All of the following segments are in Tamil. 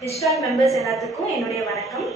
டிஜிட்டல் மெம்பர்ஸ் எல்லாத்துக்கும் என்னுடைய வணக்கம்.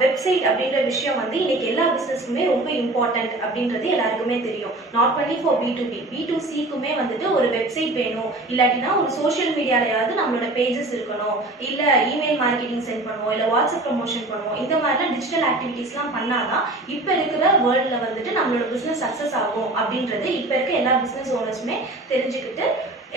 வெப்சைட் அப்படின்ற விஷயம் வந்து இன்னைக்கு எல்லா பிஸ்னஸ்க்குமே ரொம்ப இம்பார்ட்டன்ட் அப்படின்றது எல்லாருக்குமே தெரியும். நாட் ஒன்லி ஃபார் B2B, B2Cக்குமே வந்துட்டு ஒரு வெப்சைட் வேணும், இல்லாட்டினா ஒரு சோஷியல் மீடியாலையாவது நம்மளோட பேஜஸ் இருக்கணும், இல்லை இமெயில் மார்க்கெட்டிங் சென்ட் பண்ணுவோம், இல்லை வாட்ஸ்அப் ப்ரமோஷன் பண்ணுவோம். இந்த மாதிரிலாம் டிஜிட்டல் ஆக்டிவிட்டீஸ்லாம் பண்ணாதான் இப்போ இருக்கிற வேர்ல்டில் வந்துட்டு நம்மளோட பிஸ்னஸ் சக்ஸஸ் ஆகும் அப்படின்றது இப்போ இருக்க எல்லா பிஸ்னஸ் ஓனர்ஸுமே தெரிஞ்சுக்கிட்டு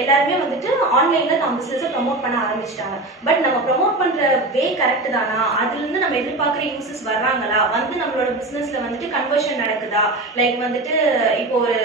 எல்லாருமே வந்துட்டு ஆன்லைன்ல நம்ம பிசினஸை ப்ரமோட் பண்ண ஆரம்பிச்சிட்டாங்க. பட் நம்ம ப்ரமோட் பண்ற வே கரெக்ட் தானா, அதுல இருந்து நம்ம எதிர்பார்க்குற யூசர்ஸ் வர்றாங்களா, வந்து நம்மளோட பிசினஸ்ல வந்துட்டு கன்வர்ஷன் நடக்குதா, லைக் வந்துட்டு இப்போ ஒரு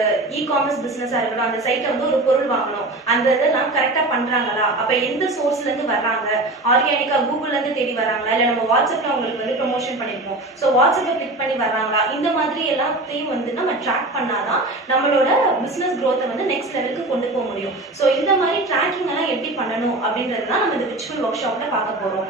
இ-காமர்ஸ் பிசினஸா இருக்கட்டும், அந்த சைட்ல வந்து ஒரு பொருள் வாங்கணும், அந்த இதெல்லாம் கரெக்டா பண்றாங்களா, அப்ப எந்த சோர்ஸ்ல இருந்து வர்றாங்க, ஆர்கானிக்கா கூகுள்ல இருந்து தேடி வர்றாங்களா, இல்ல நம்ம வாட்ஸ்அப்ல அவங்களுக்கு வந்து ப்ரமோஷன் பண்ணிருக்கோம், ஸோ வாட்ஸ்அப்பை கிளிக் பண்ணி வர்றாங்களா, இந்த மாதிரி எல்லாத்தையும் வந்து நம்ம ட்ராக் பண்ணாதான் நம்மளோட பிசினஸ் க்ரோத்தை வந்து நெக்ஸ்ட் லெவலுக்கு கொண்டு போக முடியும். ஸோ இந்த மாதிரி ட்ராக்கிங் எல்லாம் எப்படி பண்ணணும் அப்படின்றது தான் நம்ம இந்த விர்ச்சுவல் ஒர்க் ஷாப்ல பார்க்க போறோம்.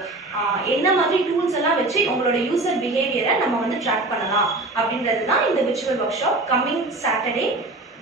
என்ன மாதிரி டூல்ஸ் எல்லாம் வச்சு உங்களோட யூசர் பிஹேவியரை நம்ம வந்து ட்ராக் பண்ணலாம் அப்படின்றது தான் இந்த virtual work shop. Coming Saturday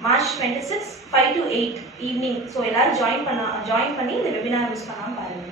March 26 5 to 8 evening. So எல்லாரும் ஜாயின் பண்ணி இந்த வெபினார் யூஸ் பண்ணாமல் பாருங்க.